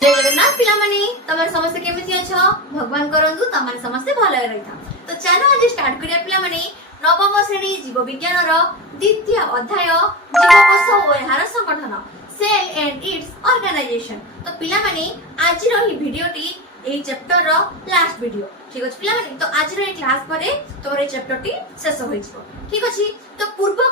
जय जगन्नाथ पिला माने तमर समस्त केमिति अछो भगवान करंतु तमर समस्त भले रहिता। तो चलो आज स्टार्ट करिया पिला माने नवम श्रेणी जीव विज्ञान रो द्वितीय अध्याय जीवकोश ओ एहार संगठन सेल एंड इट्स ऑर्गेनाइजेशन। तो पिला माने आज रो ही वीडियोटी एई चैप्टर रो लास्ट वीडियो ठीक अछि पिला माने। तो आज रो ए क्लास परे तोर ए चैप्टर टी शेष होई जिवो ठीक अछि। तो पूर्व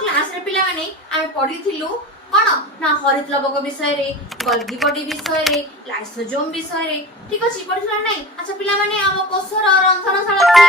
क्लास रे पिला माने आमे पढिथिलु कौन ना हरित लवक विषय रे गल्गी बॉडी विषय रे लाइसोजोम विषय रे ठीक अछि पढिला नै। अच्छा पिला माने हम कोषर रंधनशाला के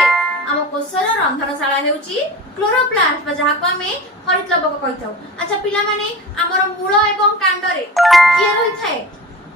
हम कोषर रंधनशाला हेउची क्लोरोप्लास्ट बा जहा को हमें हरित लवक कहिताउ। अच्छा पिला माने हमर मूल एवं कांड रे के रहि थाए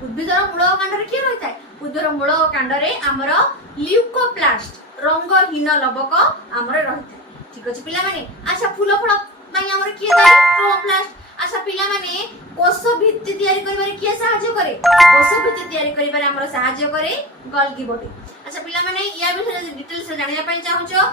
उद्भिदर मूल और कांड रे के रहि थाए उद्भिदर मूल और कांड रे हमर ल्यूकोप्लास्ट रंगहीन लवक हमर रहि थाए ठीक अछि पिला माने। अच्छा फूल फळ पई हमर के थाए क्लोरोप्लास्ट। अच्छा पिला माने कोष भित्ति तयारी करिबारे किए सहाय्य करे कोष भित्ति तयारी करिबारे हमर सहाय्य करे गल्गी बॉडी। अच्छा पिला माने या विषय डिटेल्स जानिया पई चाहूचो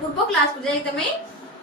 पूर्व क्लास को जाई तमे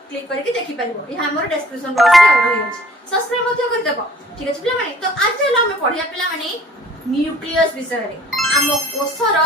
क्लिक करके देखि पाइबो यहा हमर डिस्क्रिप्शन बॉक्स रे रहि अछि सब्सक्राइब मध्य कर देबो ठीक अछि पिला माने। तो आज चलो हम पढिया पिला माने न्यूक्लियस विषय रे हम कोषर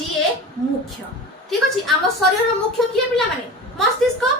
जे मुख्य ठीक अछि हम शरीर रो मुख्य किए पिला माने मस्तिष्क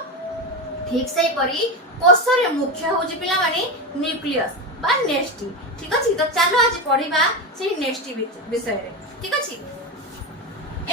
ठीक से परी कोषरे मुख्य होजी पिला माने न्यूक्लियस बा नेस्टी ठीक अछि। तो चलो आज पढिबा से नेस्टी विषय रे ठीक अछि।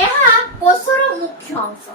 एहा कोषर मुख्य अंश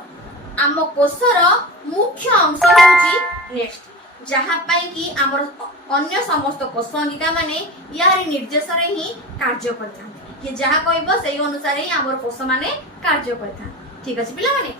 आम कोषर मुख्य अंश होजी नेस्टी जहा पई कि हमर अन्य समस्त कोष अंगिका माने यार निर्देश रे ही कार्य करथान कि जहा कहबो सेही अनुसार ही हमर कोष माने कार्य करथान ठीक अछि पिला माने।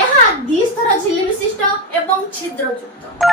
एहा द्विस्तर झिल्ली विशिष्ट एवं छिद्र युक्त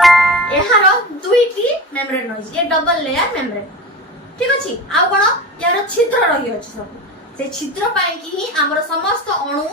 एहार दुईटी मेम्ब्रेन होइछि ये डबल लेयर मेम्ब्रेन ठीक अछि। आ कोन यार छिद्र रहि अछि सब से छिद्र पाई कि ही हमर समस्त अणु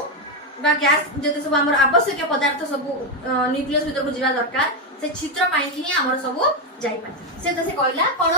बा गैस जते सब हमर आवश्यक पदार्थ सब न्यूक्लियस भीतर को जीवा दरकार से छिद्र पाई कि ही हमर सब जाई पाए से त से कहला कोन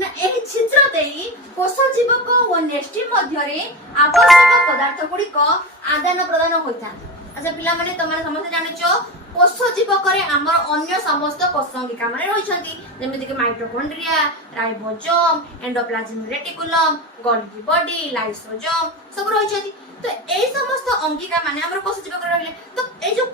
ना एही छिद्र देई कोष जीवक व नेस्टी मध्य रे आवश्यक पदार्थ गुडी को आदान प्रदान होइता। अच्छा पिला माने तमाने समस्त जानिचो कोष जीवक रे हमर अन्य समस्त कोष अंगिका माने रहिसंती जेमिति कि mitochondria ribosome endoplasmic reticulum Golgi body lysosome सब रहिसंती। तो एई समस्त अंगिका माने हमर कोष जीवक रहले तो ए जो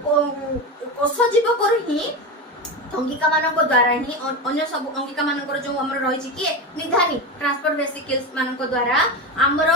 कोष जीवक रे ही अंगिका मानक द्वारा ही अन्य सब अंगिका मानकर जो हमर रहिछि कि निधानी ट्रांसपोर्ट वेसिकल्स मानक द्वारा हमर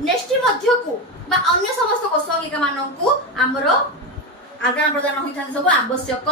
नेस्टी मध्य को बा अन्य समस्त कोष अंगिका मानकू हमर आदान प्रदान होइथान सब आवश्यक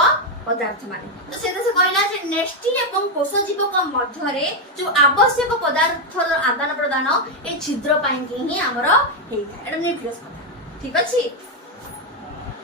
पदार्थ माने। तो सेते से कहला जे नेस्टी एवं कोष जीवक मध्य रे जो आवश्यक पदार्थर आदान प्रदान ए छिद्र पाई कि ही हमर हेइथा एटा न्यूक्लियस कथा ठीक अछि।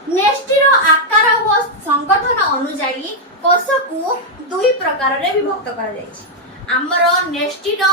नेस्टी रो आकार व संगठन अनुसारी कोष को दुई प्रकार रे विभक्त करा जायछि। हमर नेस्टी रो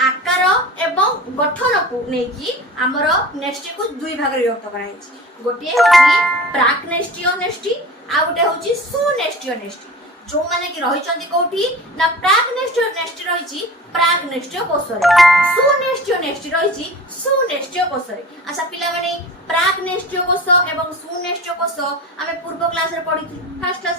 आकार एवं गठन को नेकी हमर नेस्टी को दुई भाग रे विभक्त करा जायछि। गोटे होची प्राक नेस्टियो नेस्टी आ गोटे होची सुनेस्टियो नेस्टी जो माने कि रहिचंती कोठी ना प्राक नेस्टियो नेस्टी रहिची प्राक नेस्टियो कोष रे सुनेस्टियो नेस्टी रहिची सुनेस्टियो कोष रे। अच्छा पिला माने प्राक नेस्टियो कोष एवं सुनेस्टियो कोष हमें पूर्व क्लास रे पढिथि फर्स्ट क्लास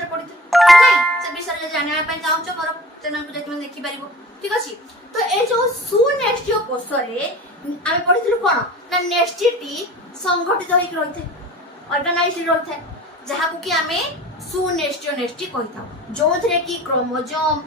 रे पढिथि नै से विषय रे जानिया पय चाहूचो मोर चैनल को जेति देखि परिबो ठीक अछि। तो ए जो सुनेस्टियो कोष रे हमें पढिथिलु कोन ना नेस्टी टी संगठित होई रहिथे ऑर्गेनाइज्ड रहिथे जहा को कि हमें सुनेस्टियो नेस्टी कहिता जो थरे कि क्रोमोसोम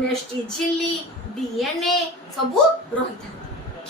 नेस्टी झिल्ली डीएनए सब रहिथा।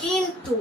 किंतु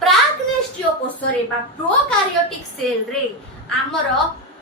प्राक नेस्टियो कोष रे बा प्रोकार्योटिक सेल रे हमर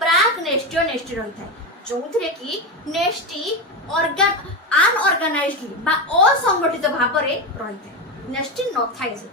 प्राक नेस्टियो नेस्टी रहिथा जो थरे कि नेस्टी अनऑर्गेनाइज्ड बा असंगठित भाव रे रहिथा नेस्टी न थाई से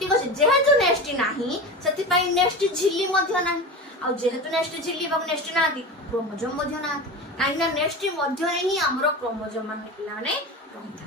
ठीक अछि। जेहेतु नेस्टी नाही सेति पई नेस्टी झिल्ली मध्य नाही आ जेहेतु नेस्टी झिल्ली एवं नेस्टी नाथि क्रोमोसोम मध्य नाथि काइना नेस्टी मध्य रे ही हमरो क्रोमोसोम माने रहिथा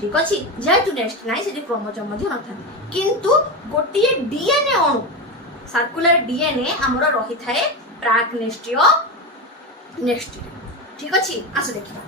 ठीक अछि। जेहेतु नेस्टी नाही सेति क्रोमोसोम मध्य नथा किंतु गोटिए डीएनए अणु सर्कुलर डीएनए हमरो रहिथाए प्राक नेस्टियो नेस्टी ठीक अछि। आसो देखिबा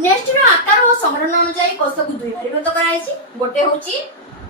नेस्टी रो आकार और संगठन अनुसार कोष को दुई भाग विभक्त कराइछि गोटे होची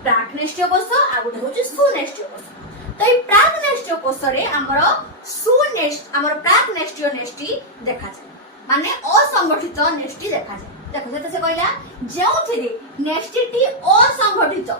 प्राक नेस्टियो कोष आ गोटे होची सुनेस्टियो कोष। तो ए प्राक नेस्टियो कोष रे हमर प्राक नेस्टियो नेस्टी देखा जाय माने असंगठित नेस्टी देखा जाय देखो से कहला जोथिरे नेस्टिटी असंगठित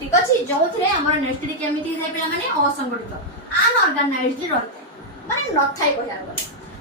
ठीक अछि जोथिरे हमर नेस्टिटी केमिति थाय पिला माने असंगठित अनऑर्गेनाइज्ड रहते माने न थाय कहया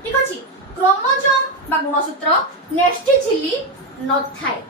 ठीक अछि क्रोमोसोम बा गुणसूत्र नेस्टी झिल्ली न थाय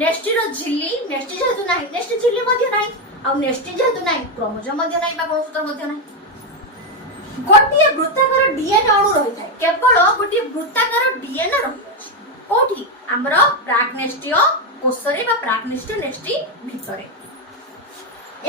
नेस्टी रो झिल्ली नेस्टी जेतु नाही नेस्टी झिल्ली मध्ये नाही आ नेस्टी जेतु नाही क्रोमोसोम मध्ये नाही बा गुणसूत्र मध्ये नाही गोटिए वृत्ताकार डीएनए अणु रही थाय केवल गोटिए वृत्ताकार डीएनए रही अछि कोठी हमर प्राकनेस्टीय कोषरे बा प्राकनेस्टीय नेस्टी भितरे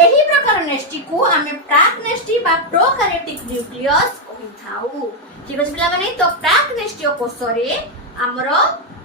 एही प्रकार नेस्टी को हमें प्राकनेस्टी बा प्रोकैरियोटिक न्यूक्लियस कहिथाउ ठीक अछि पिला माने तो प्राकनेस्टीय कोषरे हमर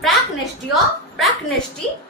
प्राकनेस्टी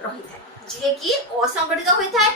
रही थाय जे कि असंगठित होई थाय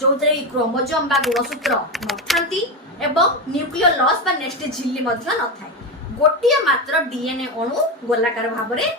जोतरे क्रोमोसोम बा गुणसूत्र नथांती एवं न्यूक्लियोलस बा नेस्टी झिल्ली मध्य न थाय गोटिए मात्र डीएनए अणु गोलाकार भाबरे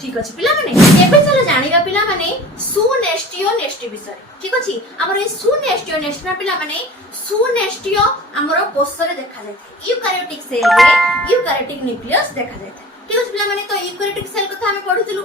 ठीक अछि पिला माने एबे चलो जानिबा पिला माने सुनेस्टियो नेस्टी विषय ठीक अछि हमर ए सुनेस्टियो नेस्टी ना पिला माने सुनेस्टियो हमर कोषरे देखा जाय यूकैरियोटिक सेल रे यूकैरियोटिक न्यूक्लियस देखा जाय ठीक अछि पिला माने तो यूकैरियोटिक सेल कथा हम पढितलु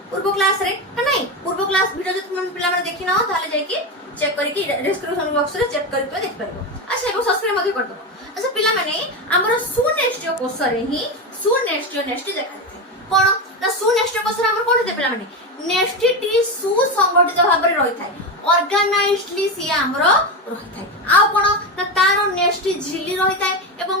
पूर्व क्लास रे नहीं पूर्व क्लास वीडियो जत मन पिला माने देखि न ताले जाय कि चेक करी कि डिस्क्रिप्शन बॉक्स रे चेक करी के देख परबो अच्छा एबो सब्सक्राइब मते कर दो अच्छा पिला माने हमर सुनेस्टियो कोषरे ही सुनेस्टियो नेस्टी देखा जाय कोन ना सुनेस्टियो कोषरे हमर कोन दे पिला माने नेस्टिटी सुसंगठित भाबरे रही थाय ऑर्गेनाइज्डली सी हमर रही थाय आ कोन ना तारो नेस्टी झिल्ली रही थाय एवं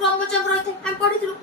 क्रोमोसोम रही थाय हम पढितलु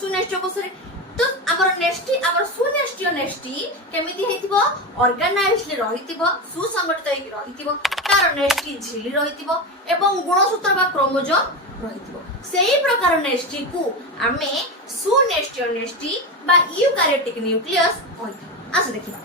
सुनेस्टियो कोषरे तो हमर नेस्टी हमर सुनेस्टियो नेस्टी केमिति हेतिबो ऑर्गेनाइज्डली रहितिबो सुसंगठित हेकि रहितिबो तारो नेस्टी झिल्ली रहितिबो एवं गुणसूत्र बा क्रोमोसोम रहितिबो सेही प्रकार नेस्टी को हमें सुनेस्टियो नेस्टी बा यूकैरियोटिक न्यूक्लियस कहिथाउ आसे देखिबा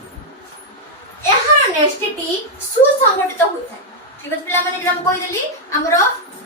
एहार नेस्टिटी सुसंगठित होइथाय ठीक अछि पिला माने हम कहि देली हमर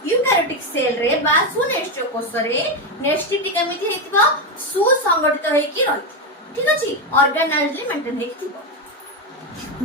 यूकैरियोटिक सेल रे बा सुनेस्टियो कोषरे नेस्टिटी केमिति हेतिबो सुसंगठित हेकि रहिथि ठीक अछि ऑर्गेनाइज्डली मेंटेन हेतिबो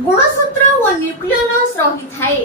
गुणसूत्र व न्यूक्लियोलस रही थाए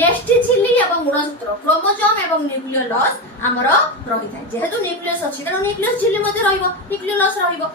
नेस्टी झिल्ली एवं गुणसूत्र क्रोमोसोम एवं न्यूक्लियोलस हमर रही थाए जेहेतु न्यूक्लियस अछि त न्यूक्लियस झिल्ली मध्ये रहइबो न्यूक्लियोलस रहइबो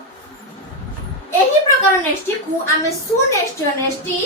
एही प्रकार नेस्टी को हमें सुनेस्टियो नेस्टी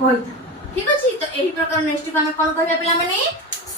कहिथा ठीक अछि तो एही प्रकार नेस्टी को हमें कोन कहबा पिला माने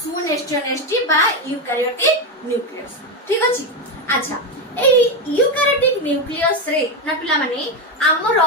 सुनेस्टियो नेस्टी बा यूकैरियोटिक न्यूक्लियस ठीक अछि अच्छा एही यूकैरियोटिक न्यूक्लियस रे ना पिला माने हमर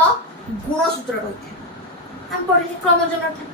गुणसूत्र रहिथा हम पढिले क्रोमोसोम रहिथा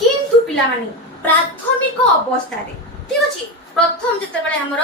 किंतु पिला माने प्राथमिक अवस्था रे ठीक अछि प्रथम जते बेले हमर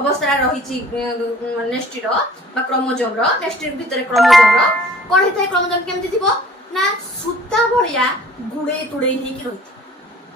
अवस्था रहिछि नेस्टी रो बा क्रोमोसोम रो नेस्टी भीतर क्रोमोसोम रो कोन हेतै क्रोमोसोम केमति थिबो ना सुता भलिया गुडे तुडे हे कि रहिथि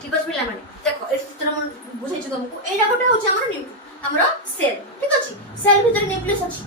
ठीक अछि पिला माने देखो ए चित्र मन बुझै छु तुमको एटा गोटे होछि हमर सेल ठीक अछि सेल भीतर न्यूक्लियस अछि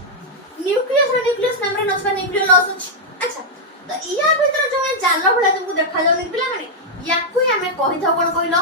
न्यूक्लियस नाम रे नछबा न्यूक्लियोलस अछि अच्छा तो इया भीतर जो जाल भलिया तुमको देखा जाउनी पिला माने याकु हमें कहि थाउ कोन कहिलो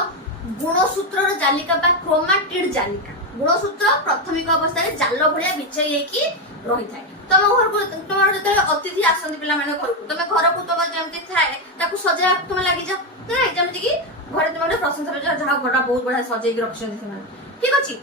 गुणसूत्र रो जालिका बा क्रोमाटिड जालिका गुणसूत्र प्राथमिक अवस्था रे जाल भलिया बिछै हे कि रही थाय तम घर को तमर जते अतिथि आसंती पिला माने घर को तमे घर को तम जेमति थाए ताकू सजा तुम लागि जा नै जेमति कि घरे तुम प्रशंसा रे जहा घरटा बहुत बड़ा सजै के रखछन तुम ठीक अछि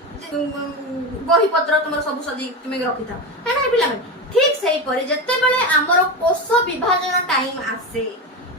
बही पत्र तुम सब सजै तुम रखि था है नै पिला माने ठीक सही परे जते बेले हमर कोष विभाजन टाइम आसे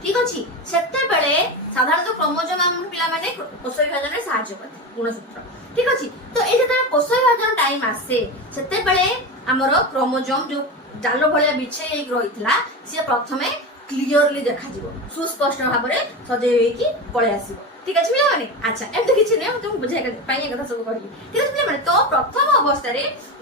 ठीक अछि सेते बेले साधारणतः क्रोमोसोम हम पिला माने कोष विभाजन रे सहायता करते गुणसूत्र ठीक अछि तो ए जते कोष विभाजन टाइम आसे सेते बेले हमर क्रोमोसोम जो जाल भलिया बिछै एक रहितला से प्रथमे क्लियरली देखा जिवो सुस्पष्ट भाबरे सजै कि पळे आसीबो ठीक अछि पिला माने अच्छा एम तो किछि नै हम तुम बुझाय पाइए कथा सब करी ठीक अछि पिला माने तो प्रथम अवस्था रे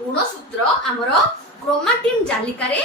गुणसूत्र हमर क्रोमाटिन जालिका रे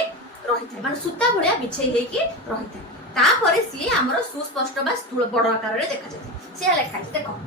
रहिथाय माने सुता भलिया बिछै हे कि रहिथाय तापरे सी हमर सुस्पष्ट बा स्थूल बड़ आकार रे देखा जाय से लेखा छै देखो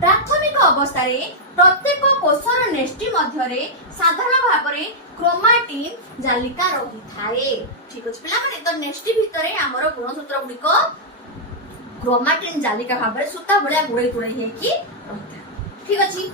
प्राथमिक अवस्था रे प्रत्येक कोषर नेस्टी मध्य रे साधारण भाबरे क्रोमाटिन जालिका रही थाए ठीक अछि पिला माने तो नेस्टी भितरे हमर गुणसूत्र गुडी को क्रोमाटिन जालिका भाबरे सुता भलिया गुडै तुडै हे कि रहिथा ठीक अछि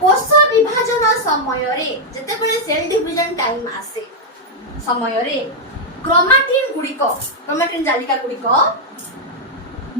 कोष विभाजन समय रे जते बेले सेल डिवीजन टाइम आसे समय रे क्रोमाटिन गुडी को क्रोमाटिन जालिका गुडी को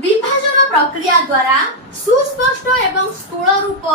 विभाजन प्रक्रिया द्वारा सुस्पष्ट एवं स्थूल रूप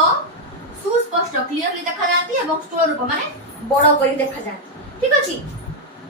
सुस्पष्ट क्लियरली देखा जाती एवं स्थूल रूप माने बड़ करी देखा जाती ठीक अछि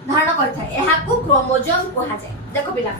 धारण करथाय एहाकू क्रोमोजोम कहा जाय। देखो पिला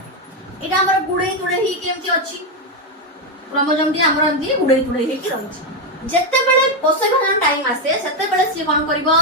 एटा हमर गुडे तुडे ही केमति अछि क्रोमोजोम दी हमर दी गुडे तुडे ही कि रहछि जत्ते बेले कोष विभाजन टाइम आसे सेते बेले सी कोन करबो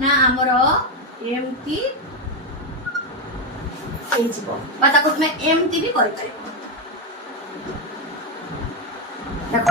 ना हमर एमटी ए जीवो बा ताको तुमे एमटी भी करि पारे। देखो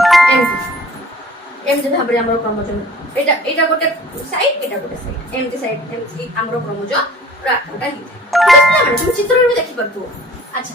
एमटी भाबरे हमर क्रोमोजोम एटा एटा गोटे साइड एटा गोटे साइड एमटी साइड एमटी हमर क्रोमोजोम राखटा ही था माने तुम चित्र रे देखि परतु। अच्छा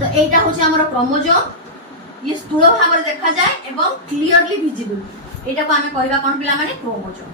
तो एटा होछि हमर क्रोमोजोम ये स्थूल भाव में देखा जाए एवं क्लियरली विजिबल एटा को हमें कहबा कोन पिला माने क्रोमोजोम।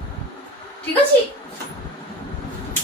ठीक अछि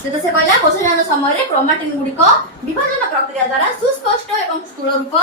तो से कहला कोषविभाजन समय रे क्रोमाटिन गुडी को विभाजन प्रक्रिया द्वारा सुस्पष्ट एवं स्थूल रूप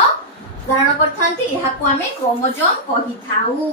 धारण करथांती एहा को हमें क्रोमोजोम कहि थाउ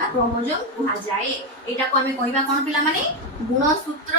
आ क्रोमोजोम कहा जाए। एटा को हमें कहबा कोन पिला माने गुणसूत्र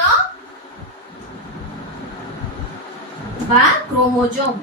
बा क्रोमोजोम।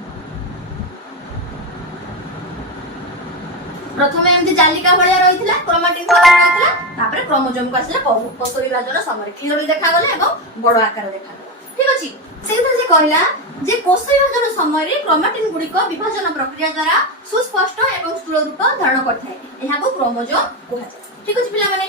प्रथमे एमती जालिका भलिया रहितला क्रोमाटिन भलिया रहितला तापर क्रोमोजोम को आसले कोष विभाजन समय क्लियरली देखा गले एवं बड़ आकार देखा गला। ठीक अछि सेथि से कहला जे कोष विभाजन समय रे क्रोमाटिन गुडी को विभाजन प्रक्रिया द्वारा सुस्पष्ट एवं स्थूल रूप धारण करथाय एहा को क्रोमोजोम कहा जाय। ठीक अछि पिला माने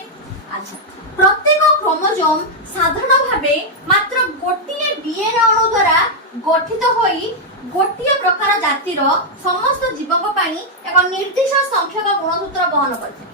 अच्छा प्रत्येक क्रोमोजोम साधारण भाबे मात्र गोटिए डीएनए अणु द्वारा गठित होई गोटिए प्रकार जातिर समस्त जीवक पाई एक निर्दिष्ट संख्यक गुणसूत्र बहन करथे।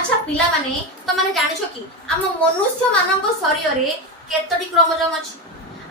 अच्छा पिला माने तो माने जानिछो कि हम मनुष्य मानक शरीर रे केतोटी क्रोमोजोम अछि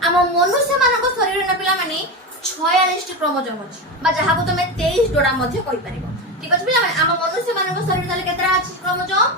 हम मनुष्य मानक शरीर रे पिला माने 46 टी क्रोमोजोम अछि बा जहा को तमे 23 जोड़ा मध्ये कहि परिबो। ठीक अछि पिला माने हम मनुष्य मानक शरीर तले केतरा अछि क्रोमोजोम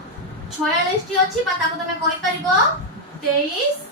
46 टी अछि बा ताको तमे कहि परिबो 23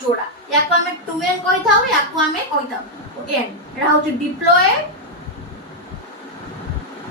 जोड़ा याको हमें 2n कहि थाउ याको हमें कहि थाउ n एटा होची डिप्लॉयड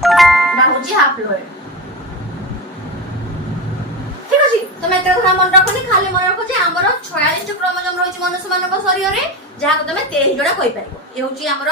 एटा होची हाप्लॉयड। ठीक अछि तमे एते କଥା मन रखनी खाली मन रखो जे हमर 46 टी क्रोमोजोम रहिछि मनुष्य मानक शरीर रे जहा को तमे 23 जोड़ा कहि परिबो ए होची हमर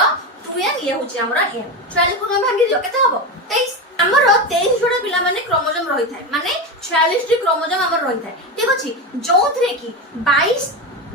2n ये होची हमर n 46 को तमे भांगी दियो केते हबो 23 हमर 23 जोड़ा पिला माने क्रोमोजोम रहि थाए माने 46 टी क्रोमोजोम हमर रहि थाए। ठीक अछि जोथरे कि 22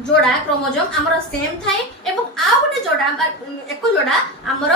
जोड़ा क्रोमोजोम हमर सेम थाए एवं आ गोटे जोड़ा एको जोड़ा हमर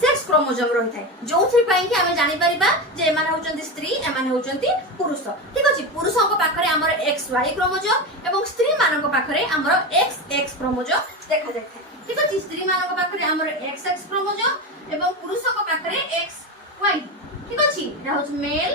सेक्स क्रोमोजोम रहि थाए जोथि पई कि हमें जानि परिबा जे एमाने होचंती स्त्री एमाने होचंती पुरुष। ठीक अछि पुरुषक पाखरे हमर XY क्रोमोजोम एवं स्त्री मानक पाखरे हमर XX क्रोमोजोम देखा जाय थाए। ठीक अछि स्त्री मानक पाखरे हमर XX क्रोमोजोम एवं पुरुषक पाखरे XY। ठीक अछि एटा होच मेल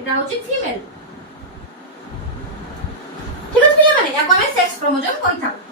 एटा होच फीमेल। ठीक अछि पिला माने याको हमें सेक्स क्रोमोजोम कहि थाउ।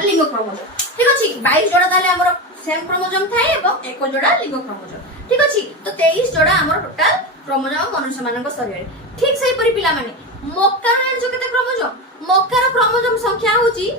लिंग क्रोमोजोम ठीक अछि 22 जोड़ा ताले हमर सेम क्रोमोजोम थाए एवं एको जोड़ा लिंग क्रोमोजोम। ठीक अछि तो 23 जोड़ा हमर टोटल क्रोमोजोम मनुष्य मानक शरीर। ठीक सही परि पिला माने मकार रे जो केते क्रोमोजोम मकार क्रोमोजोम संख्या होची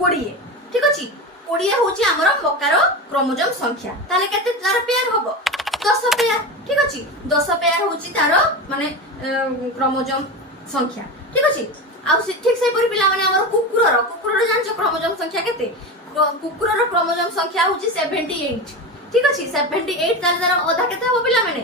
20। ठीक अछि 20 होची हमर मकार क्रोमोजोम संख्या ताले केते तार पेयर होबो 10 पेयर। ठीक अछि 10 पेयर होची तार माने क्रोमोजोम संख्या। ठीक अछि आ ठीक से परि पिला माने हमर कुकुर जानछो क्रोमोजोम संख्या केते कुकुर क्रोमोजोम संख्या होची 78। ठीक अछि 78 ताले तार आधा केते हो पिला माने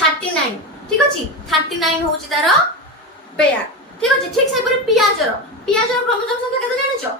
39। ठीक अछि 39 होची तार पेयर। ठीक अछि ठीक से परि पियाजर क्रोमोजोम संख्या केते जानछो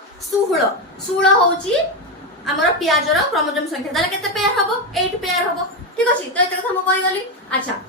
16 होची हमर पियाजर क्रोमोजोम संख्या ताले केते पेयर हबो 8 पेयर हबो। ठीक अछि तो एते କଥା हम कहि गली। अच्छा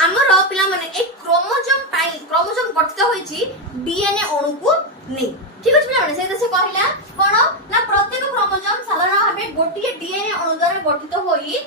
हमर पिला माने एक क्रोमोजोम गठित होईची डीएनए अणु को नै। ठीक अछि पिला माने से कहला कोन ना प्रत्येक क्रोमोजोम साधारण भाबे गोटिए डीएनए अणु द्वारा गठित होई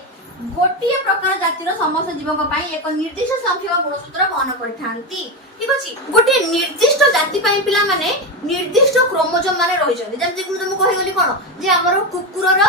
गोटिए प्रकार जातिर समस्त जीवक पई एक निर्दिष्ट संख्यक गुणसूत्र बहन करथांती। ठीक अछि गोटे निर्दिष्ट जाति पई पिला माने निर्दिष्ट क्रोमोजोम माने रहि जंदी जेम जे तुम कहि गली कोन जे हमर कुकुरर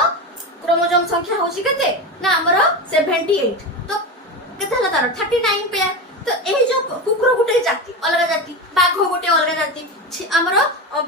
क्रोमोजोम संख्या होची केते ना हमर 78 तो केते हला तार 39 पेयर। तो एही जो कुकुर गुटे जाति अलग जाति बाघ गुटे अलग जाति हमर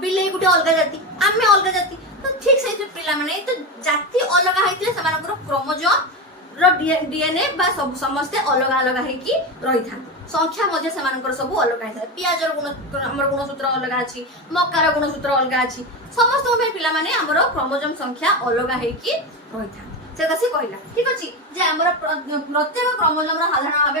बिलेई गुटे अलग जाति आमे अलग जाति तो ठीक से पिला माने तो जाति अलग हाइतले समानकर क्रोमोजोम रो डीएनए बा सब समस्त अलग अलग है कि रही था संख्या मध्य समानकर सब अलग है पियाजर गुण हमर गुणसूत्र अलग अछि मकार गुणसूत्र अलग अछि समस्त में पिला माने हमर क्रोमोजोम संख्या अलग है कि रही था। से कहला ठीक अछि जे हमर प्रत्येक क्रोमोसोम रो साधारण भाबे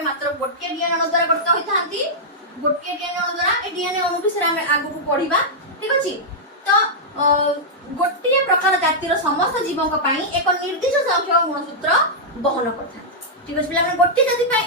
मात्र गोटे डीएनए अणु द्वारा गठित होइथांती गोटे डीएनए अणु द्वारा ए डीएनए अणु विषय हम आगु को पढिबा ठीक अछि तो गोटे प्रकार जातिर समस्त जीवक पई एक निर्दिष्ट संख्यक गुणसूत्र बहन करथा ठीक अछि पिला माने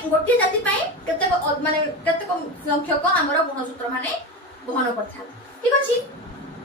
गोटे जाति पई केतेक माने केतेक संख्यक हमर गुणसूत्र माने बहन करथा ठीक अछि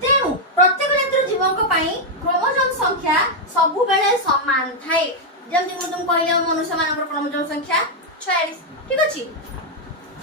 तेणु प्रत्येक जातिर जीवक पई क्रोमोसोम संख्या सबु बेले समान थाए जेमति तुम कहले मनुष्य मानकर क्रोमोसोम संख्या 46 ठीक अछि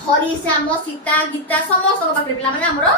हरि श्याम सीता गीता समस्त पाखे पिला माने हमरो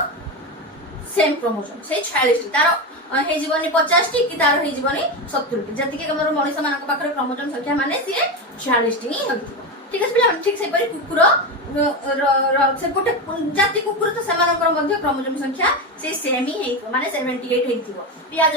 सेम क्रोमोसोम से 46 तार हे जीवनी 50 टी कि तार हे जीवनी 70 टी जति के हमर मनुष्य मानक पाखे क्रोमोसोम संख्या माने से 46 टी ही होइथिबो ठीक अछि पिला ठीक से परि कुकुर से गोटे जाति कुकुर तो सेमानकर मध्य क्रोमोसोम संख्या से सेम ही हेइथो माने 78 हेइथिबो पियाज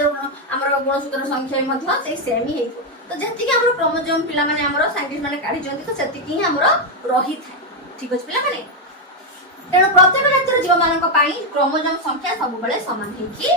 हमर गुणसूत्र संख्या मध्य से सेम ही हेइथो तो जति के हमर क्रोमोसोम पिला माने हमर साइंटिस्ट माने काढी जंती तो सेति की हमर रही थाए ठीक अछि पिला माने तेणु प्रत्येक जातिर जीव मानक पाई क्रोमोसोम संख्या सब बेले समान हेकी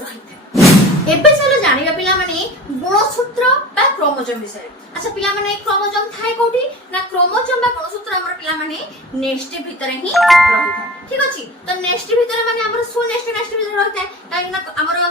रही थाए एबे चलो जानिबा पिला माने गुणसूत्र बा क्रोमोसोम विषय अच्छा पिला माने क्रोमोसोम थाए कोठी ना क्रोमोसोम बा गुणसूत्र हमर पिला माने नेस्ट भीतर ही रही थाए ठीक अछि तो नेस्ट भीतर माने हमर सु नेस्ट भीतर रही थाए काहे ना हमर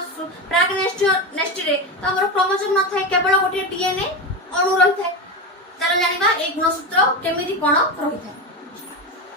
प्राग नेस्ट रे तो हमर क्रोमोसोम न थाए केवल गोटे डीएनए अणु रही थाए चलो जानिबा ए गुणसूत्र केमिति कोन रही थाए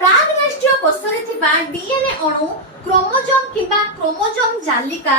प्रागनेष्ट्रीय कोषरे थिबा डीएनए अणु क्रोमोसोम किबा क्रोमोसोम जालिका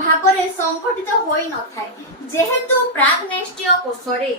भागरे संगठित होई न थाए जेहेतु प्रागनेष्ट्रीय कोषरे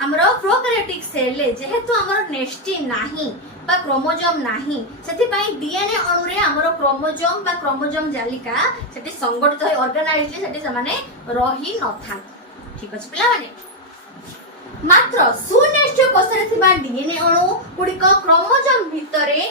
हमरो प्रोकैरियोटिक सेल जेहेतु हमरो नेस्टी नाही बा क्रोमोसोम नाही सेति पई डीएनए अणु रे हमरो क्रोमोसोम बा क्रोमोसोम जालिका सेति संगठित होई ऑर्गेनाइज्ड सेति समाने रही न था ठीक अछि पिला माने मात्र सुनेष्ट्रीय कोषरे थिबा डीएनए अणु गुडिक क्रोमोसोम भितरे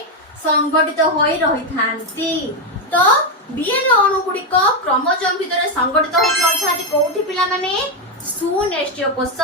संगठित होई रही थांती तो डीएनए अणु गुडिक क्रोमोसोम भितरे संगठित होई रही थांती कोठी पिला माने सुनेष्ट्रीय कोष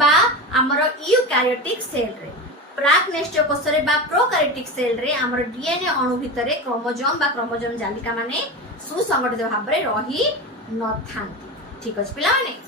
बा हमर यूकैरियोटिक सेल रे प्रागनेष्ट्रीय कोष रे बा प्रोकैरियोटिक सेल रे हमर डीएनए अणु भितरे क्रोमोसोम बा क्रोमोसोम जालिका माने सुसंगठित भाबरे रही न थांती ठीक अछि पिला माने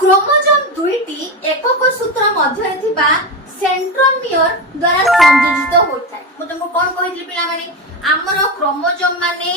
क्रोमोसोम दुईटी एकक सूत्र मध्य थिबा सेंट्रोमियर द्वारा संयोजित होइथाय मु तुमको कोन कहितली पिला माने हमर क्रोमोसोम माने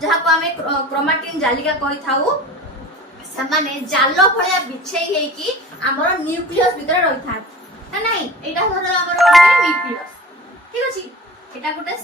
जहा को हमें क्रोमैटिन जालिका कहि थाउ से माने जाल भलिया बिछेई हेई कि हमर न्यूक्लियस भीतर रहि था ना नहीं एटा धर हमर न्यूक्लियस ठीक अछि एटा गोटे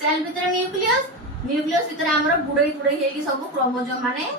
सेल भीतर न्यूक्लियस भीतर हमर गुडई हेई कि सब क्रोमोसोम माने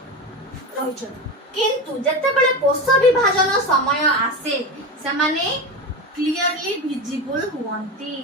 रहि छ किंतु जते बेले कोष विभाजन समय आसे से माने क्लियरली विजिबल हुवंती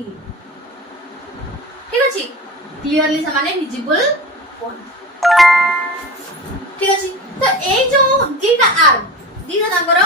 ठीक अछि क्लियरली से माने विजिबल ठीक अछि तो ए जो दीटा आर्म दीटा तांगर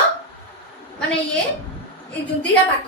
माने ये ए जो दीटा पाख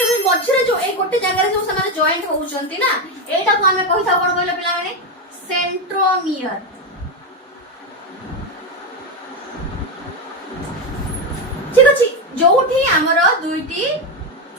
से मझरे जो ए गोटे जगह रे जो से माने जॉइंट होउचंती ना एटा को हमें कहि था कोन कहले पिला माने सेंट्रोमियर ठीक अछि जोठी हमर दुईटी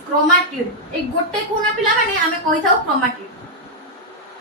क्रोमैटिड ए गोटे कोना पिला माने हमें कहि थाउ क्रोमैटिड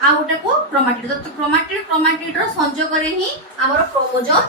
आ गोटे को क्रोमैटिड तो क्रोमैटिड रो संयोग रे ही हमर क्रोमोसोम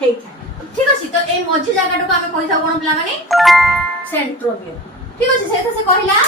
हेइ था ठीक अछि तो ए मझी जगह को हमें कहि थाउ कोन पिला माने सेंट्रोमियर ठीक अछि से कहला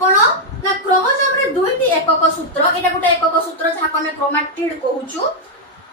कोन ना क्रोमोसोम रे दुईटी एकक सूत्र एटा गोटे एकक सूत्र जहा को हमें क्रोमैटिड कहूछु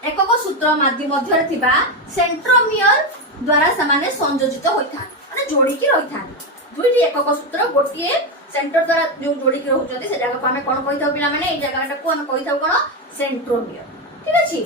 एकक सूत्र मध्य रे थिबा सेंट्रोमियर द्वारा समाने संयोजित होइथा माने जोड़ी के रहिथा दुईटी एकक सूत्र गोटिए सेंटर द्वारा जो जोड़ी के रहउछथि से जगह को हमें कोन कहिथाउ पिला माने ए जगहटा को हम कहिथाउ कोन सेंट्रोमियर ठीक अछि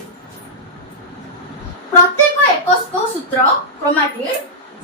प्रत्येक एकक सूत्र क्रोमैटिड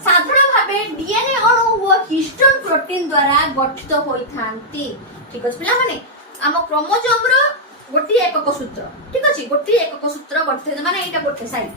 साधारण भाबे डीएनए अणु व हिस्टोन प्रोटीन द्वारा गठित होइथांती ठीक अछि पिला माने हम क्रोमोसोम रो गोटिए एकक सूत्र ठीक अछि गोटिए एकक सूत्र गठित माने एटा गोटे साइड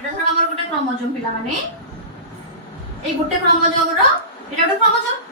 एटा धर हमर गोटे क्रोमोसोम पिला माने ए गोटे क्रोमोसोम रो एटा गोटे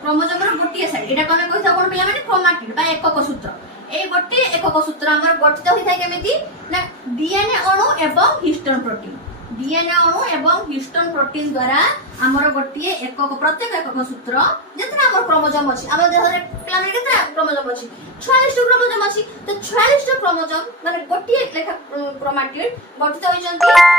क्रोमोसोम रो गोटिए साइड एटा कोन कहिथा कोन पिला माने क्रोमैटिड बा एकक सूत्र ए गोटे एकक सूत्र हमर गठित होई थाय केमिति ना डीएनए अणु एवं हिस्टोन प्रोटीन डीएनए अणु एवं हिस्टोन प्रोटीन द्वारा हमर गोटिए एकक प्रत्येक एकक सूत्र जेतना हमर क्रोमोसोम अछि हमर देह रे पिला माने केतना क्रोमोसोम अछि 46 क्रोमोसोम अछि तो 46 क्रोमोसोम माने गोटिए लेखा क्रोमाटिड गठित होइचंती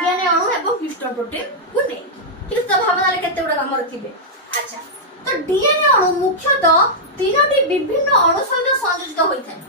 डीएनए अणु एवं हिस्टोन प्रोटीन को नै ठीक है। तो भावना रे केते गुडा हमर थिबे। अच्छा तो डीएनए अणु मुख्यतः तीनोटी विभिन्न अणु सहित संयोजित होइଥାଏ।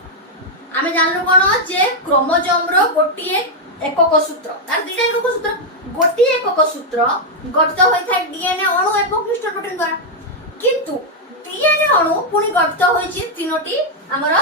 आमे जानलो कोन जे क्रोमोसोम रो गोटिए एकक सूत्र तार दुईटा एकक सूत्र गोटिए एकक सूत्र गठित होइଥାଏ डीएनए अणु एवं हिस्टोन प्रोटीन द्वारा। किंतु डीएनए अणु पुनी गठित होइछि तीनोटी हमर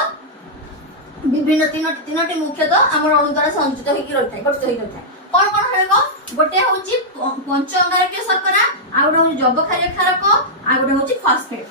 विभिन्न तीनोटी मुख्यतः हमर अणु द्वारा संयोजित होइकि रहिଥାଏ गठित होइकि रहिଥାଏ। कोन कोन हेगो गोटे होउछि पंच अंगारकीय शर्करा आ गोटे होउछि जबक्षारीय क्षारक आ गोटे होउछि phosphate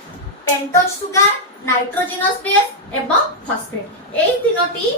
pentose sugar nitrogenous base एवं फॉस्फेट एई तीनोटी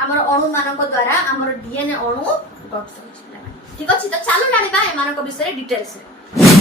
हमर अणु मानक द्वारा हमर डीएनए अणु गठित होइछि। ठीक अछि तो चलो जानिबा ए मानक विषय डिटेल्स रे।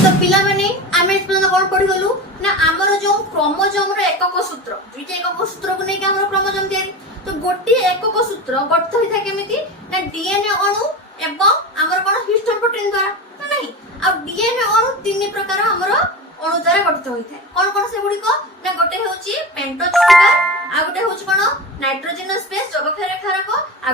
तो पिला माने आमे इतना कोन पढि गलु ना हमर जो क्रोमोसोम रो एकक सूत्र दुईटा एकक सूत्र को नै के हमर क्रोमोसोम तयारी तो गोटी एकक सूत्र गठित होइथा केमिति ना डीएनए अणु एवं हमर कोन हिस्टोन प्रोटीन द्वारा तो नहीं आ डीएनए अणु तीन प्रकार हमर अणु द्वारा गठित होइथा कोन कोन से गुडी को ना गोटे होउची पेंटोज सुगर आ गोटे होउची कोन नाइट्रोजनस बेस जबक्षारीय क्षारक आ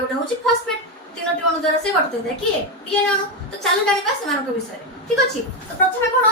गोटे होउची फॉस्फेट तीनोटी अणु द्वारा से गठित होइथा कि डीएनए अणु। तो चलो जानिबा सेमानक विषय ठीक अछि। तो प्रथमे कोन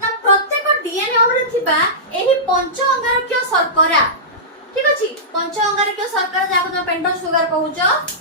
ना प्रत्येक डीएनए अणु रे थिबा एही पंच अंगारकीय शर्करा ठीक अछि पंच अंगारकीय शर्करा जाको तुम पेंटोज सुगर कहउछ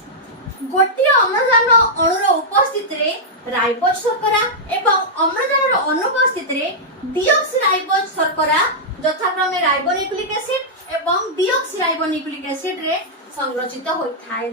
गोटी अम्लजान अणुर उपस्थिति रे राइबोज शर्करा एवं अम्लजान रो अनुपस्थिति रे डीऑक्सीराइबोज शर्करा यथाक्रमे राइबोन्यूक्लिक एसिड एवं डीऑक्सीराइबोन्यूक्लिक एसिड रे संरचित होई थाए।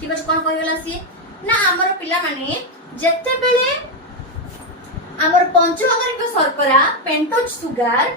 ठीक अछि कोन कहला सी ना हमर पिला माने जत्ते बेले हमर पंच अंगारकीय शर्करा पेंटोज सुगर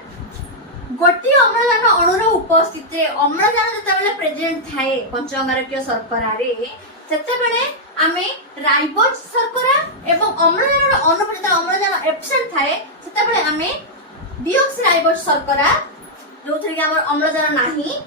गोटी अम्लजान अणुर उपस्थिति रे अम्लजान जत्ते बेले प्रेजेंट थाए पंच अंगारकीय शर्करा रे सेते बेले आमे राइबोज शर्करा एवं अम्लजान अनुपस्थित अम्लजान एब्सेंट थाए सेते बेले आमे डीऑक्सीराइबोज शर्करा जोथरे हमर अम्लजान नाही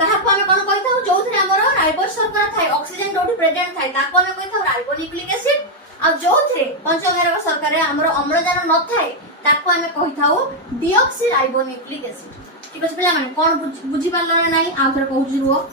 ताहाको आमे कोन कहिथाउ जोथरे हमर राइबोज शर्करा थाए ऑक्सीजन जोठी प्रेजेंट थाए ताको आमे कहिथाउ राइबोन्यूक्लिक एसिड आ जोथरे पंच अंगारकीय शर्करा हमर अम्लजान न थाए ताको आमे कहिथाउ डीऑक्सीराइबोन्यूक्लिक एसिड। ठीक अछि पिला माने कोन बुझी पारलो नै आ थोड़ा कहूची रुओ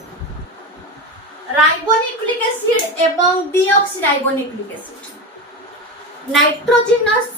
राइबोन्यूक्लिक एसिड एवं डीऑक्सीराइबोन्यूक्लिक एसिड नाइट्रोजनस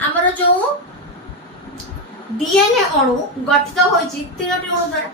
हमर जो डीएनए अणु गठित होइछि तीनोटी अणु द्वारा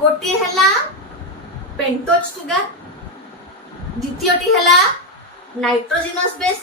गोटी हैला पेंटोज सुगर द्वितीयटी हैला नाइट्रोजनस बेस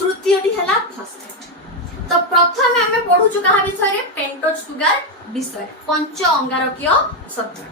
तृतीयटी हैला फॉस्फेट। तो प्रथम आमे पढुछु कहा विषय रे पेंटोज सुगर विषय पंच अंगारकीय शर्करा।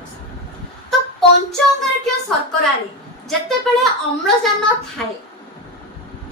तो पंच अंगारकीय शर्करा रे जत्ते बेले अम्लजान थाए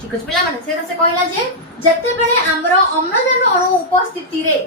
ठीक अछि पिला माने से कहला जे जत्ते बेले हमरो अम्लजान अणु उपस्थिति रे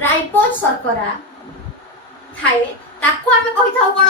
राइबोज शर्करा थाए ताको आमे कहिथाउ कोन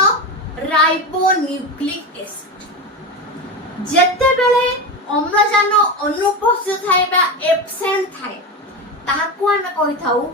राइबोन्यूक्लिक एसिड जत्ते बेले अम्लजान अनुपस्थित थाए बा एब्सेंट थाए ताको आमे कहिथाउ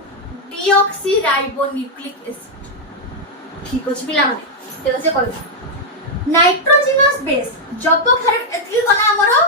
डीऑक्सीराइबोन्यूक्लिक एसिड। ठीक अछि पिला माने तेला से कहला नाइट्रोजनस बेस जबक्षार एथि गला हमरो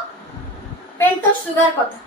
पेंटोज सुगर कथा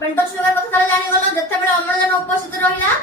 ताला जानि गलो जत्ते बेले अम्लजान उपस्थित रहिला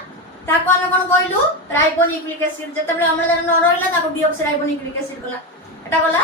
ताको आमे कोन कहिलु राइबोन्यूक्लिक एसिड जत्ते बेले अम्लजान न रहिला ताको डीऑक्सीराइबोन्यूक्लिक एसिड गला एटा गला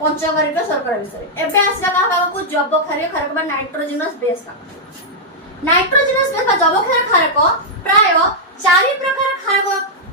पंच अंगारकीय शर्करा विषय। एबे आसला का बाबू जबक्षारीय क्षारक बा नाइट्रोजनस बेस का नाइट्रोजनस बेस बा जबक्षारीय क्षारक प्राय 4 प्रकार क्षारक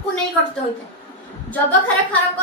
को नै गठित होइଥାଏ जबक्षारीय क्षारक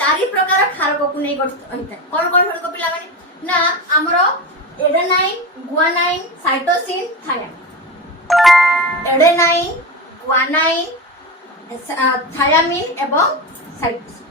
4 प्रकार क्षारक को नै गठित होइଥାଏ कोन कोन को पिला माने ना हमरो adenine guanine cytosine thiamine adenine guanine thiamine एवं साइटोसिन।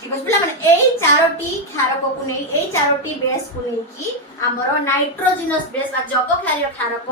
ठीक अछि पिला माने एई चारोटी क्षारक को नै एई चारोटी बेस को नै कि हमरो नाइट्रोजनस बेस बा जबक्षारीय क्षारक।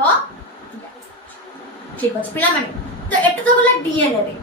ठीक अछि पिला माने तो एटा तो गला डीएनए रे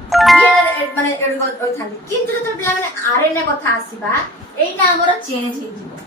माने एडो होइथांदी किंतु जत पिला माने आरएनए कथा आसीबा एइटा हमरो चेंज हे जिवो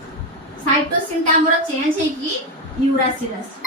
साइटोसिन ता हमरो चेंज हे कि यूरासिल आसी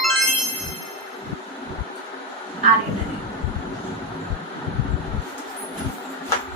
आरएनए।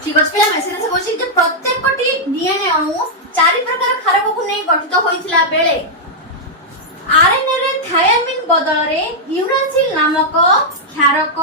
ठीक अछि पिला माने से कहछि जे प्रत्येकटी डीएनए अणु 4 प्रकार क्षारक को नै गठित होइथिला बेले आरएनए रे थायामिन बदल रे यूरासिल नामक क्षारक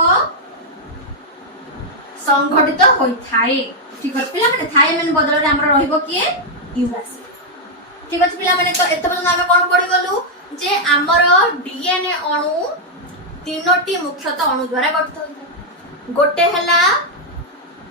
संघटित होई थाए। ठीक है पिला माने थायामिन बदल रे हमर रहिबो किए यूरासिल। ठीक अच्छे पिला माने तो एते पर्यंत आमे कोन पढि गलु जे हमर डीएनए अणु तीनोटी मुख्यतः अणु द्वारा गठित होइता गोटे हला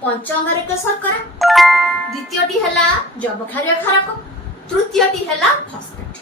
पंचअंगारक शर्करा द्वितीयटी हला जबक्षारीय क्षारक तृतीयटी हला फॉस्फेट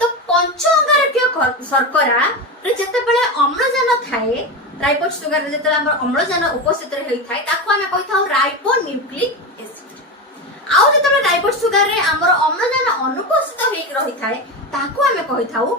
तो पंचअंगारक शर्करा रे जते बेले अम्लजान थाए राइबोज सुगर रे जते हमर अम्लजान उपस्थित रे होई थाए ताको हमें कहिथाउ राइबोन्यूक्लिक एसिड आउ जते राइबोज सुगर रे हमर अम्लजान अनुपस्थित होई रही थाए ताको हमें कहिथाउ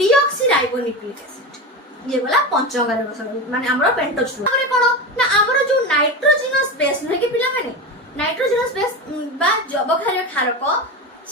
डीऑक्सीराइबोन्यूक्लिक एसिड ये वाला पंचअंगारक माने हमर पेंटोज सुगर हमरे कोन ना हमर जो नाइट्रोजनस बेस नै कि पिला माने नाइट्रोजनस बेस बा जबक्षारीय क्षारक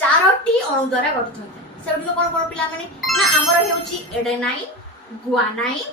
चारोटी अणु द्वारा गठित होता सेबडी कोन कोन पिला माने ना हमर हेउची एडेनाइन गुआनाइन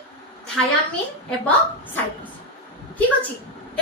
थायामिन एवं साइटोसिन ठीक अछि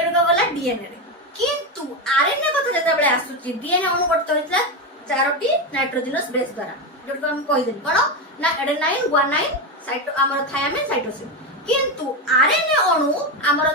एडो गला डीएनए रे किंतु आरएनए कथा जते बेले आसुची डीएनए अणु गठित होइतला चारोटी नाइट्रोजनस बेस द्वारा एडो हम कहि देली कोन ना एडेनाइन गुआनाइन साइटो हमर थायामिन साइटोसिन किंतु आरएनए अणु हमर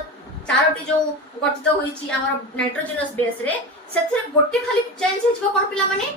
चारोटी जो गठित होईची हमर नाइट्रोजनस बेस रे सेथे गोटे खाली चेंज हेजबो कोन पिला माने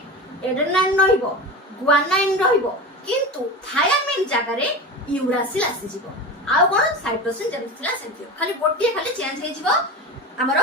एडेनाइन रहिबो गुआनाइन रहिबो किंतु थायामिन जागा रे यूरासिल आसी जिवो आ कोन साइटोसिन जेमि थिला सेथि खाली गोटे खाली चेंज हेजबो हमर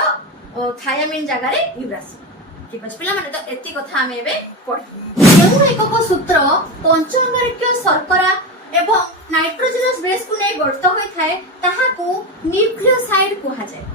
थायामिन जागा रे यूरासिल ठीक अछि पिला माने तो एति कथा हम एबे पढी जेउ एकक सूत्र पंचअंगारक शर्करा एवं नाइट्रोजनस बेस को नै गठित होई थाए ताहा को न्यूक्लियोसाइड कहा जाय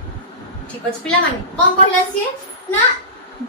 ठीक अछि पिला माने कोन कहला सिए ना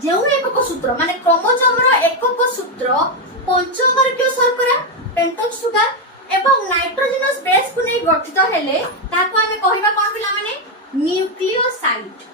जेउ एकक सूत्र माने क्रोमोसोम रो एकक सूत्र पंचअंगारक शर्करा पेंटोज सुगर एवं नाइट्रोजनस बेस को नै गठित हेले ताको हमें कहिबा कोन पिला माने न्यूक्लियोसाइड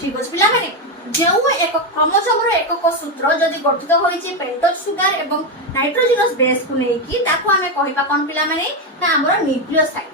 ठीक अछि पिला माने जेउ एक क्रोमोसोम रो एकक सूत्र जदि गठित होई छै पेंटोज सुगर एवं नाइट्रोजनस बेस को नै कि ताको हमें कहिबा कोन पिला माने ना हमर न्यूक्लियोसाइड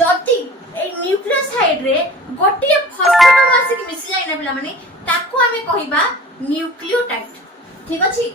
जदि ए न्यूक्लियोसाइड रे गोटिए फॉस्फेट अणु आसी कि मिसि जाय ना पिला माने ताको हमें कहिबा न्यूक्लियोटाइड ठीक अछि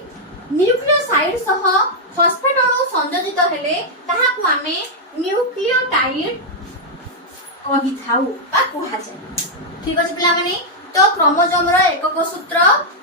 न्यूक्लियोसाइड सह फॉस्फेट अणु संयोजित हेले ताहाको हमें न्यूक्लियोटाइड कहि थाउ बा कहा जाय ठीक अछि पिला माने तो क्रोमोसोम रो एकक सूत्र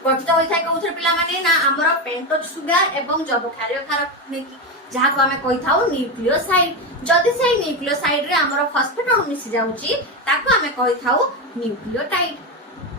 गठित होई थाय कोथर पिला माने ना हमर पेंटोज सुगर एवं जबक्षारीय क्षारक ने जहा को हमें कहि थाउ न्यूक्लियोसाइड जदि से न्यूक्लियोसाइड रे हमर फॉस्फेट अणु मिसि जाउची ताको हमें कहि थाउ न्यूक्लियोटाइड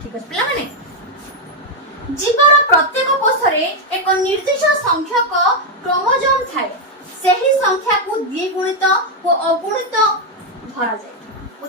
ठीक अछि पिला माने जीवर प्रत्येक कोष रे एक निर्दिष्ट संख्यक क्रोमोसोम थाए सेही संख्या को द्विगुणित व अगुणित धरा जाय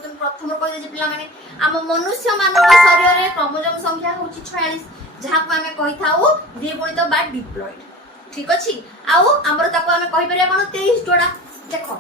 तुम प्रथम कह जे पिला माने हम मनुष्य मानव शरीर रे क्रोमोसोम संख्या होची 46 जहा को हमें कहि थाउ द्विगुणित बा डिप्लॉयड ठीक अछि आउ हमर ताको हमें कहि परिया कोन 23 जोड़ा देखो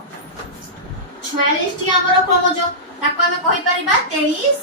46 टी हमर क्रोमोसोम ताको हमें कहि परिबा 23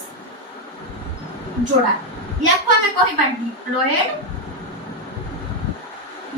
जोड़ा या को हमें कहिबा डिप्लॉयड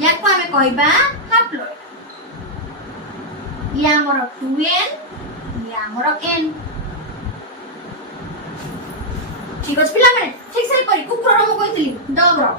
या को हमें कहिबा हैप्लॉयड या हमर 2n या हमर n ठीक अछि पिला माने ठीक से परी कुकुर रो कहितली डॉग रो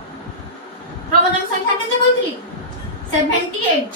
क्रोमोसोम संख्या केते कहितली 78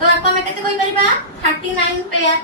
तो आपको हमें केते कहि परिबा 39 पेयर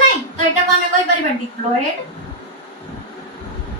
नहीं तो एटा को हमें कहि परिबा डिप्लॉयड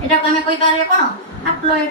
एटा को हमें कहि पारे कोन हैप्लॉयड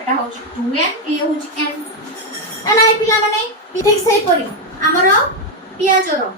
एटा हो 2n ये हो n नहीं पिला माने ठीक से परी हमरो पियाज रो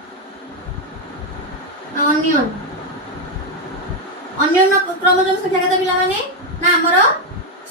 ऑनियन अन्य क्रोमोसोम संख्या केते पिला माने ना हमर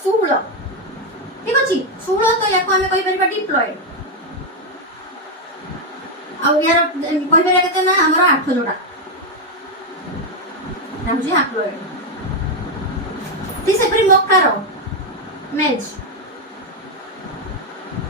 16 ठीक अछि 16 तो याको हमें कहि परिबा डिप्लॉयड आ यार कहि परिबा केते ना हमर 8 जोड़ा ना बुझी हैप्लॉयड ठीक से परी मक्का रो मेज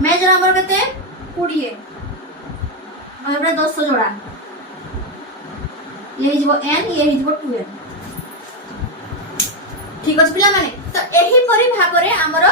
मेज रो हमर केते 20 हमर 10 जोड़ा ये हिजबो n ये हिजबो 2n ठीक अछि पिला माने तो एही परि भाबरे हमर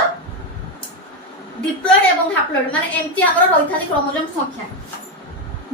डिप्लॉयड एवं हैप्लॉयड माने एमती हमर रहिथाली क्रोमोसोम संख्या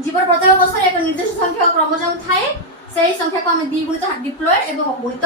जीवर प्रत्येक कोष रे एक निर्दिष्ट संख्या क्रोमोसोम थाए सेही संख्या को हम द्विगुणित डिप्लॉयड एवं अगुणित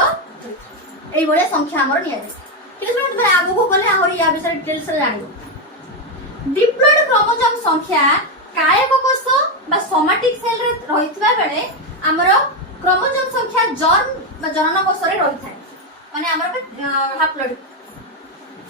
एई बळे संख्या हमर निया ठीक अछि मतलब आगु को गले और या विषय डिटेल्स रे जानिबो डिप्लॉयड क्रोमोसोम संख्या कायक कोष बा सोमैटिक सेल रे रहितबा बेले हमर क्रोमोसोम संख्या जर्म बा जनन कोष रे रहिथाय माने हमर हैप्लॉयड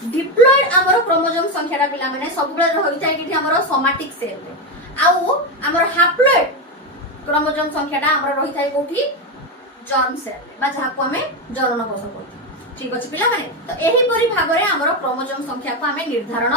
डिप्लॉयड हमर क्रोमोसोम संख्याटा पिला माने सब बेले होइता कि हमर सोमैटिक सेल रे आउ हमर हैप्लॉयड क्रोमोसोम संख्याटा हमर रहिता कोठी जर्म सेल रे बा जहा को हमें जनन कोष कहू ठीक अछि पिला माने तो एही परि भाग रे हमर क्रोमोसोम संख्या को हमें निर्धारण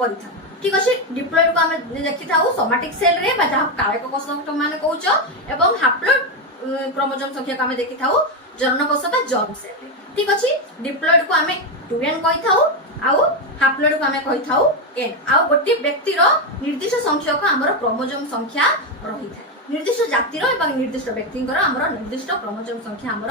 करिथा ठीक अछि डिप्लॉयड को हमें देखिथाउ सोमैटिक सेल रे बा जहा कायक कोष माने कहूछ एवं हैप्लॉयड क्रोमोसोम संख्या को हमें देखिथाउ जनन कोष बा जर्म सेल रे ठीक अछि डिप्लॉयड को हमें 2n कहिथाउ आउ हैप्लॉयड को हमें कहिथाउ n आउ गोटे व्यक्ति रो निर्दिष्ट संख्यक हमर क्रोमोसोम संख्या रहिथा निर्दिष्ट जाति रो एवं निर्दिष्ट व्यक्ति को हमर निर्दिष्ट क्रोमोसोम संख्या हमर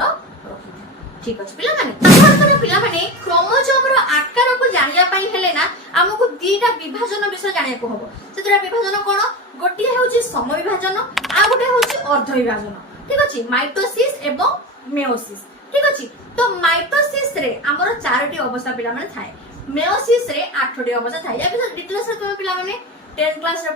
रहिथा ठीक अछि पिला माने साधारणतः पिला माने क्रोमोसोम रो आकार को जानिया पई हेले ना हमकु दीटा विभाजन विषय जानिया को हबो सेतरा विभाजन कोन गोटे होची सम विभाजन आ गोटे होची अर्ध विभाजन ठीक अछि माइटोसिस एवं मेयोसिस ठीक अछि तो माइटोसिस रे हमर चारटी अवस्था पिला माने थाए मेयोसिस रे 8टी अवस्था थाए या बिस डिटेल्स रे तुम पिला माने 10 क्लास रे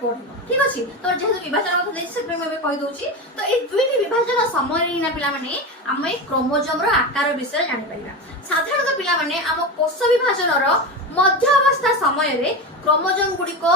पढिबो ठीक अछि तो जेहे विभाजन କଥା देछि से मैं कहि दोछि तो ए दुईटी विभाजन समय रे ना पिला माने हम ए क्रोमोसोम रो आकार विषय जानि परिबा साधारणतः पिला माने हम कोष विभाजन रो मध्य अवस्था समय रे क्रोमोसोम गुडी को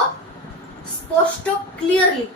स्पष्ट क्लियरली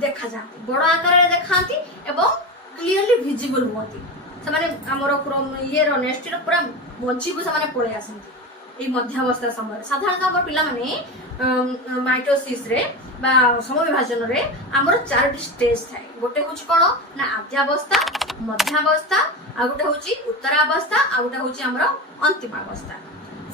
देखा जाती बड़ आकार रे देखांती एवं क्लियरली विजिबल होती से माने हमर क्रोम ये रो नेस्ट रो पूरा बंची को से माने पळे आसंती ए मध्य अवस्था समय साधारणतः हमर पिला माने माइटोसिस रे बा सम विभाजन रे हमर चारटी स्टेज थाए गोटे होची कोन ना आद्यावस्था मध्यावस्था आ गोटे होची उत्तरावस्था आ गोटे होची हमर अंतिम अवस्था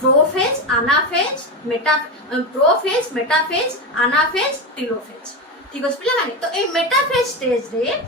prophase anaphase meta prophase metaphase anaphase telophase ठीक अछि पिला माने तो ए मेटाफेज स्टेज रे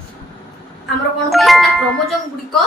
हमर कोन होय ना क्रोमोसोम गुडी को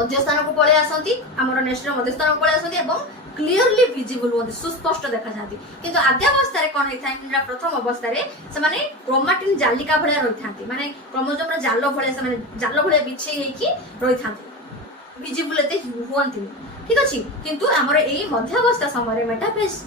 मध्य स्थान को पळे आसंती हमर नेस्ट रे मध्य स्थान को पळे आसंती एवं क्लियरली विजिबल होते सुस्पष्ट देखा जाती किंतु आद्यावस्था रे कोन हेथाय कि प्रथम अवस्था रे से माने क्रोमाटिन जालिका भले रहिथांती माने क्रोमोसोम रे जाल भले से माने जाल भले बिछे हेकी रहिथांती विजिबल एते हुवंती ठीक अछि किंतु हमर एई मध्य अवस्था समय रे मेटाफेज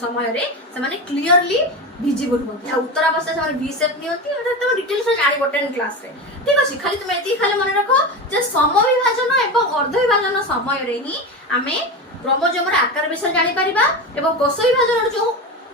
समय रे से माने क्लियरली विजिबल होती आ उत्तर अवस्था से माने वी शेप नि होती एटा तुम डिटेल्स रे जानि बटन क्लास रे ठीक अछि खाली तुम एती खाली मन रखो जे सम विभाजन एवं अर्ध विभाजन समय रे ही हमें क्रोमोसोम रो आकार विषय जानि परिबा एवं कोष विभाजन जो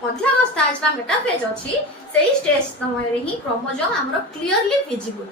मध्य अवस्था अछि मेटाफेज अछि सेही स्टेज समय रे ही क्रोमोसोम हमरो क्लियरली विजिबल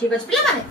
ठीक अछि पिला माने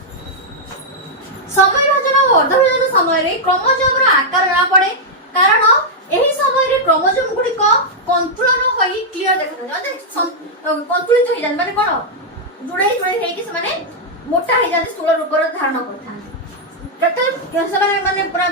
समय विभाजन और अर्ध विभाजन समय रे क्रोमोसोम रो आकार ना पड़े कारण एही समय रे क्रोमोसोम गुडी को कंतुलन होई क्लियर देखा जाय कंतुलित होई जाय माने कोन जुड़ाई हे कि से माने मोटा हे जाय स्थूल रूप रो धारण करथा कते से माने पूरा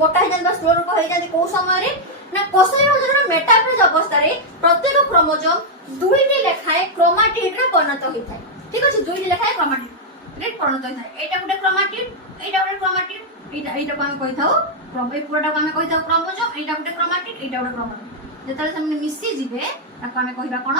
मोटा हे जाय स्थूल रूप हे जाय को समय रे ना कोष विभाजन मेटाफेज अवस्था रे प्रत्येक क्रोमोसोम दुईटी लेखाए क्रोमाटिड रे परिणत होई थाए ठीक अछि दुईटी लेखाए क्रोमाटिड रे परिणत होई थाए एटा गुटे क्रोमाटिड एटा गुटे क्रोमाटिड एटा को हम कहि थाओ क्रोम पूराटा को हम कहि थाओ क्रोमोसोम एटा गुटे क्रोमाटिड एटा गुटे क्रोमाटिड जेतले से मिसी जिवे ताको हम कहिबा कोन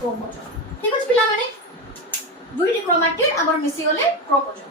क्रोमोसोम ठीक अछि पिला माने दुईटी क्रोमाटिड हमर मिसी गले क्रोमोसोम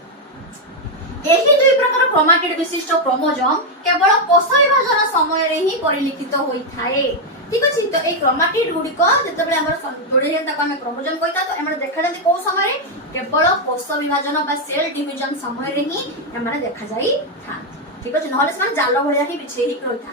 एही दुई प्रकार क्रोमाटिड विशिष्ट क्रोमोसोम केवल कोष विभाजन समय रे ही परिलिखित होई थाए ठीक अछि तो ए क्रोमाटिड गुडी को जेतबेले हमर जोडे जेंता को हम क्रोमोसोम कहिता तो एमने देखा जाती को समय रे केवल कोष विभाजन बा सेल डिवीजन समय रे ही एमने देखा जाई था ठीक अछि नहले से जाल भलिया ही बिछे ही रहि था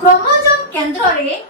क्रोमोसोम केंद्र रे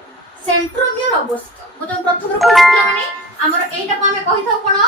सेंट्रोमियर अवस्थित तो प्रथम रो कहला माने हमर एटा को हम कहिथाउ कोन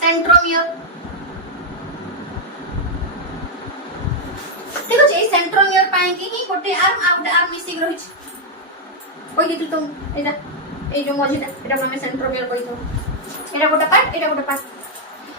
सेंट्रोमियर ठीक अछि ए सेंट्रोमियर पाए कि ही गोटे आर्म मिसिक रहि छी कोइ दितु तुम एटा ए जो मजिटा एटा हम सेंट्रोमियर कहिथाउ एटा गोटे पार्ट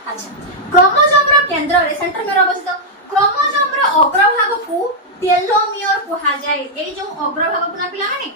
अच्छा क्रोमोसोम रो केंद्र रे सेंट्रोमियर अवस्थित क्रोमोसोम रो अग्रभाग को टेलोमियर कहा जाय ए जो अग्रभाग को ना पिला माने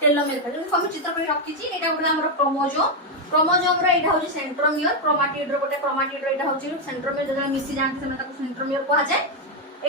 टेलोमियर कहले हम चित्र कर रखी छी एटा गोटे हमर क्रोमोसोम रो एटा होची सेंट्रोमियर क्रोमाटिड रो गोटे क्रोमाटिड रो एटा होची सेंट्रोमियर जदि मिसी जान से ताको सेंट्रोमियर कहा जाय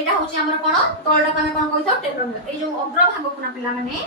एटा होची हमर कोन तळडा को हम कोन कहिथाउ टेलोमियर ए जो अग्रभाग को ना पिला माने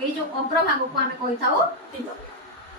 ए जो अग्रभाग को हम कहिथाउ टेलोमियर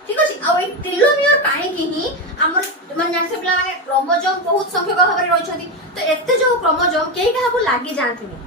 ठीक अछि आ ए टेलोमियर काहे कि ही हमर मन जान से पिला माने क्रोमोसोम बहुत संख्यक भाबरे रहिछथि तो एते जो क्रोमोसोम केही काहा को लागि जाथिनी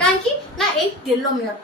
काहे कि ना ए टेलोमियर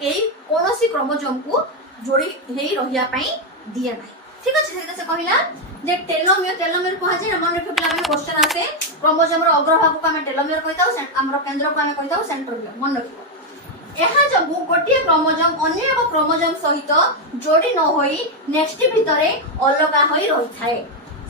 केही कोनोसी क्रोमोसोम को जोड़ी हेई रहिया पई दिया नाही ठीक अछि से कहिला जे टेलोमियर कहा जाय मन रखियो पिला माने क्वेश्चन आसे क्रोमोसोम रो अग्रभाग को हमें टेलोमियर कहताउ हमरो केंद्र को हमें कहताउ सेंट्रोमियर मन रखियो एहा जब गोटिए क्रोमोसोम अन्य एक क्रोमोसोम सहित जोड़ी न होई नेक्स्ट भितरे अलगा होई रही थाए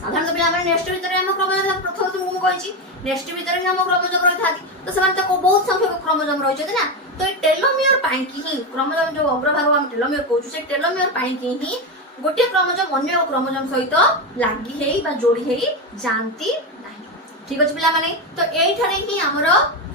साधारण पिला माने नेक्स्ट भितरे हम क्रोमोसोम प्रथम तुमको कहिची नेक्स्ट भितरे हम क्रोमोसोम रही थाती तो समान तो बहुत संख्यक क्रोमोसोम रही छथि ना तो टेलोमियर पाई की ही क्रोमोसोम जो अग्रभाग हम टेलोमियर कहू से टेलोमियर पाई की ही गोटे क्रोमोसोम अन्य क्रोमोसोम सहित लागि हेई बा जोड़ी हेई जानती नाही ठीक अछि पिला माने तो एई थारे ही हमर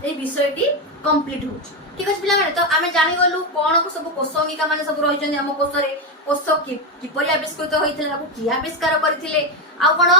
ए विषयटी कंप्लीट हो ठीक अछि पिला माने तो आमे जानि गलु कोन को सब कोषंगिका माने सब रहि जंदी हम कोष रे कोष कि परि आविष्कृत होइथिले ताको कि आविष्कार करथिले आ कोन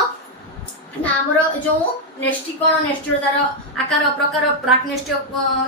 ना हमर जो नेस्टी कोन नेस्टी तार आकार प्रकार प्राक नेस्टी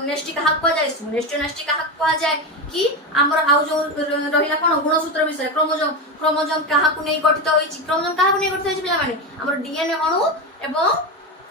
नेस्टी कहा को जाय नेस्टी कहा को जाय कि हमर आउ जो रहिला कोन गुणसूत्र विषय क्रोमोसोम कहा को नै गठित होई छि क्रोमोसोम कहा को नै गठित होई छि पिला माने हमर डीएनए अणु एवं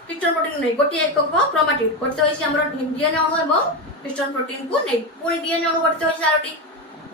हिस्टोन प्रोटीन नै गोटे एकक क्रोमाटिड गठित होई छि हमर डीएनए अणु एवं हिस्टोन प्रोटीन को नै पुनी डीएनए अणु गठित होई छि चारोटी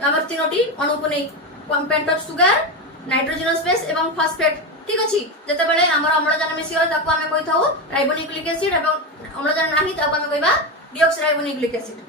हमर तीनोटी अणु को नै पेंटोज सुगर नाइट्रोजनस बेस एवं फास्फेट ठीक अछि जते बेले हमर अम्लजान मिसियो ताको हमें कहि थाउ राइबोन्यूक्लिक एसिड एवं अम्लजान नाही ताको हमें कहबा डीऑक्सीराइबोन्यूक्लिक एसिड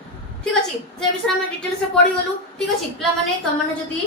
ठीक अछि जे विषय हम डिटेल से पढि गलु ठीक अछि पिला माने त माने जदी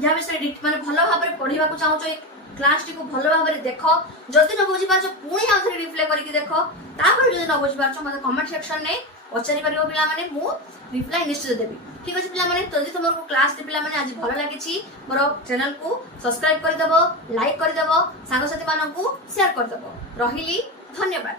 जा विषय माने भलो भाबरे पढिबा को चाहौ छ क्लास टी को भलो भाबरे देखो जदी न बुझी पाछो पुणी आउथरे रिप्लाई करके देखो तापर जदी न बुझी पाछो मते कमेंट सेक्शन ने पचारि परिबो पिला माने मु रिप्लाई निश्चित देबी ठीक अछि पिला माने जदी तुमको क्लास टी पिला माने आज भलो लागि छि मोर चैनल को सब्सक्राइब कर देबो लाइक कर देबो सांग साथी मानन को शेयर कर देबो रहिली धन्यवाद।